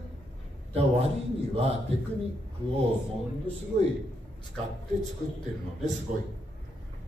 た割にはテクニックをものすごい使って作ってるのですごい。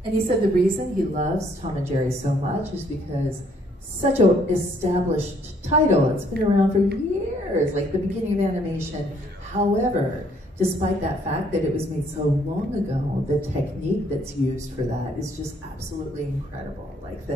And he said the reason he loves Tom and Jerry so much is because such an established title. It's been around for years, like the beginning of animation. However, despite that fact that it was made so long ago, the technique that's used for that is just absolutely incredible. Like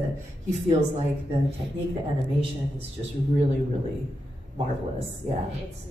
he feels like the technique, the animation is just really, really marvelous. Yeah. It's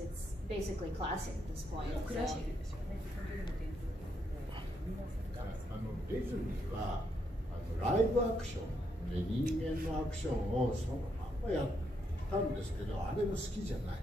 basically classic at this point. So. ディズニーはライブアクションで人間のアクションをそのままやったんですけど、あれが好きじゃない。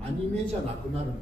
アニメじゃなくなるの。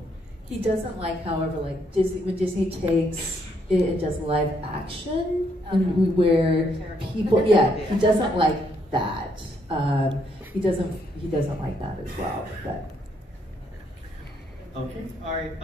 He doesn't like, however, like Disney when Disney takes it does live action and where people, yeah, he doesn't like that. He doesn't like that as well. But okay, all right.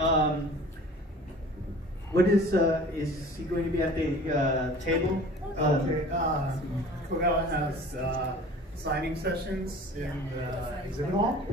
What is he going to be at the table? Okay. Kogawa has signing sessions in the exhibit hall.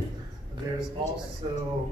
There's also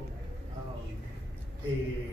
a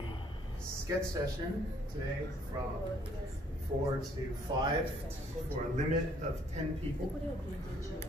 sketch session today from 4 to 5 for a limit of 10 people.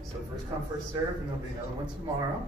So first come, first serve, and there'll be another one tomorrow.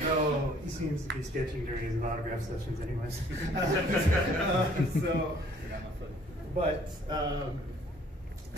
No, he seems to be sketching during his autograph sessions anyways.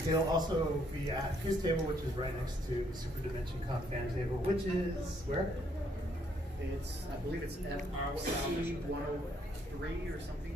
He'll also be at his table, which is right next to the Super Dimension Con fan table, which is where? I believe it's FC 103 or something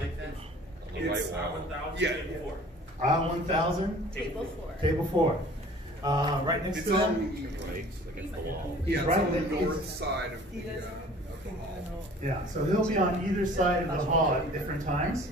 like that. It's 1000. Table 4. Right next to them. Yeah, right on the north side of the hall. Yeah, so he'll be on either side of the hall at different times.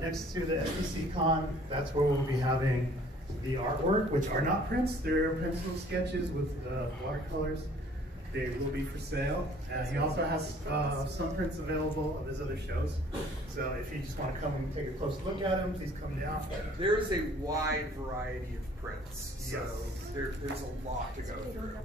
Next to the FTC Con, that's where we'll be having the artwork, which are not prints, they're pencil sketches with watercolors. They will be for sale. And he also has some prints available of his other shows. So if you just want to come and take a close look at them, please come down. There's a wide variety of prints, so yes. There's a lot to go through.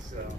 So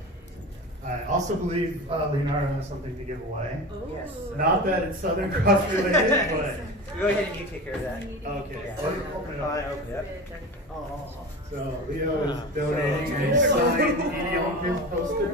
I also believe Leonardo has something to give away. Yes. Not that it's Southern Cross related, but go ahead and you take care of that. Okay. Yeah. Open it up. Yep. Oh. So Leo is donating a signed Edie Olympics poster.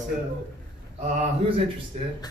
So, who's interested?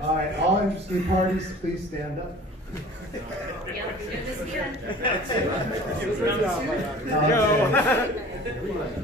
All right, all interested parties, please stand up. Okay.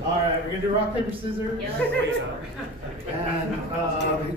All right, we're gonna do rock, paper, scissors. And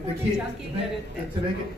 the key to make it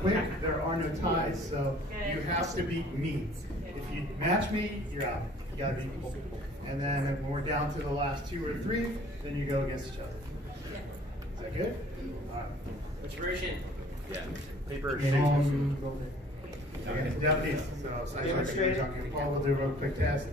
quick, there are no ties, so you have to beat me. If you match me, you're out. You gotta beat me. And then when we're down to the last 2 or 3, then you go against each other. Is that good? All right. Which version? Yeah. Paper. Okay, Japanese. So side show good, Paul will do a real quick test.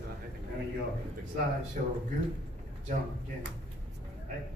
And when you go side show good, jump again. Right?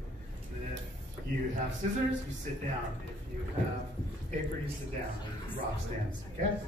And if you have scissors, you sit down. If you have paper, you sit down. Rock stance. Okay?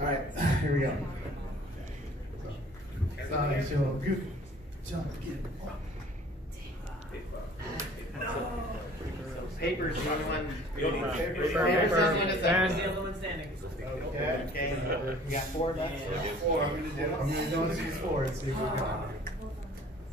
Alright, here we go. Side show good, jump again. Paper's the only one. Paper's the other one standing. Okay. We got 4 left. 4. I'm gonna do these 4 and see if we go.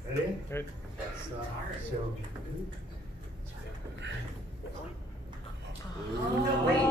Ready? So. Wait.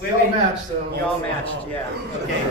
We all matched, so. You all matched, yeah. Okay.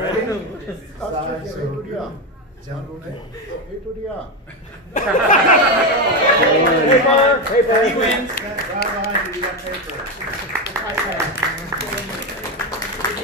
Ready? Paper. He wins.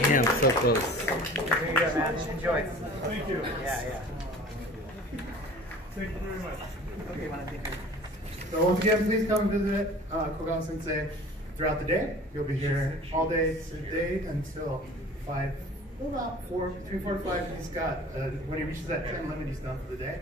Damn, so close. There you go, man. Enjoy. Thank you. Yeah. Thank you very much. Okay, want to take So once again, please come visit Kogawa Sensei throughout the day. You'll be here all day today until 5, about 4, between 4 to 5. He's got, when he reaches that 10 limit, he's done for the day.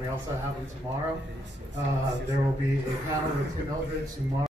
We also have him tomorrow. There will be a panel with Tim Eldridge tomorrow.